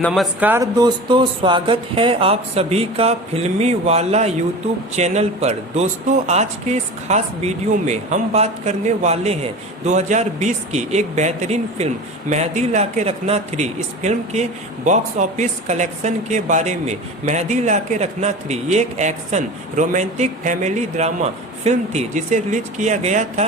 नमस्कार दोस्तों, स्वागत है आप सभी का फिल्मी वाला यूट्यूब चैनल पर। दोस्तों, आज के इस खास वीडियो में हम बात करने वाले हैं 2020 की एक बेहतरीन फिल्म मेहंदी लाके रखना 3। इस फिल्म के बॉक्स ऑफिस कलेक्शन के बारे में। मेहंदी लाके रखना 3 ये एक action romantic family drama film थी जिसे रिलीज किया गया था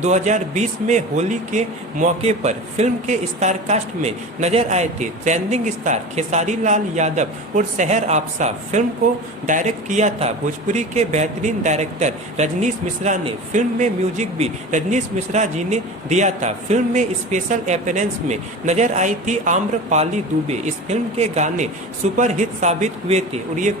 2020 में होली के मौके पर। फिल्म के स्टार कास्ट में नजर आए थे ट्रेंडिंग स्टार खेसारी लाल यादव और शहर आपसा। फिल्म को डायरेक्ट किया था भोजपुरी के बेहतरीन डायरेक्टर रजनीश मिश्रा ने। फिल्म में म्यूजिक भी रजनीश मिश्रा जी ने दिया था। फिल्म में स्पेशल अपीयरेंस में नजर आई थी आम्रपाली दुबे। इस फिल्म के गाने सुपर हिट साबित हुए थे और ये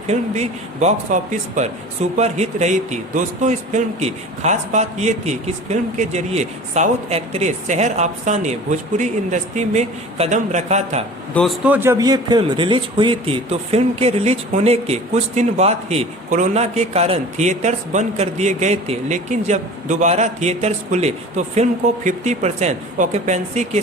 फिल्म भी बॉक्स ऑफिस पर सुपर हिट रही थी। दोस्तों, इस फिल्म की खास बात ये थी कि इस फिल्म के जरिए साउथ एक्ट्रेस शहर आपसा ने भोजपुरी इंडस्ट्री में कदम रखा था। दोस्तों, जब ये फिल्म रिलीज हुई थी तो फिल्म के रिलीज होने के कुछ दिन बाद ही कोरोना के कारण थिएटर्स बंद कर दिए गए थे, लेकिन जब दोबारा थिएटर्स खुले तो फिल्म को 50% ऑक्यूपेंसी के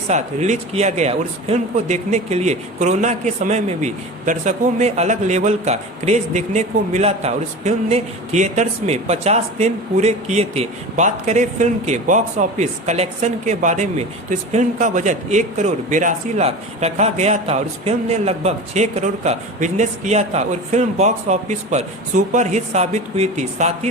साथ रिलीज किया गया और इस फिल्म को देखने के लिए कोरोना के समय में भी दर्शकों में अलग लेवल का क्रेज देखने को मिला था और इस फिल्म ने थिएटर्स में 50 दिन पूरे किए थे। बात करें फिल्म के बॉक्स ऑफिस कलेक्शन के बारे में तो इस फिल्म का बजट 1,82,00,000 रखा गया था और इस फिल्म ने लगभग 6 करोड़ का बिजनेस किया था और फिल्म बॉक्स ऑफिस पर सुपर हिट साबित हुई थी। साथ ही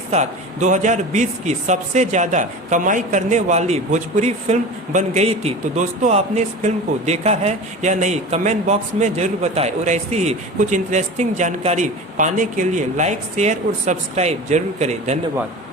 साथ 2020 की सबसे ज्यादा कमाई करने वाली भोजपुरी फिल्म बन गई थी। तो दोस्तों, आपने इस फिल्म को देखा है या नहीं, कमेंट बॉक्स में जरूर बताएं और ऐसी ही कुछ इंटरेस्टिंग जानकारी पाने के लिए लाइक, शेयर और सब्सक्राइब जरूर करें। धन्यवाद।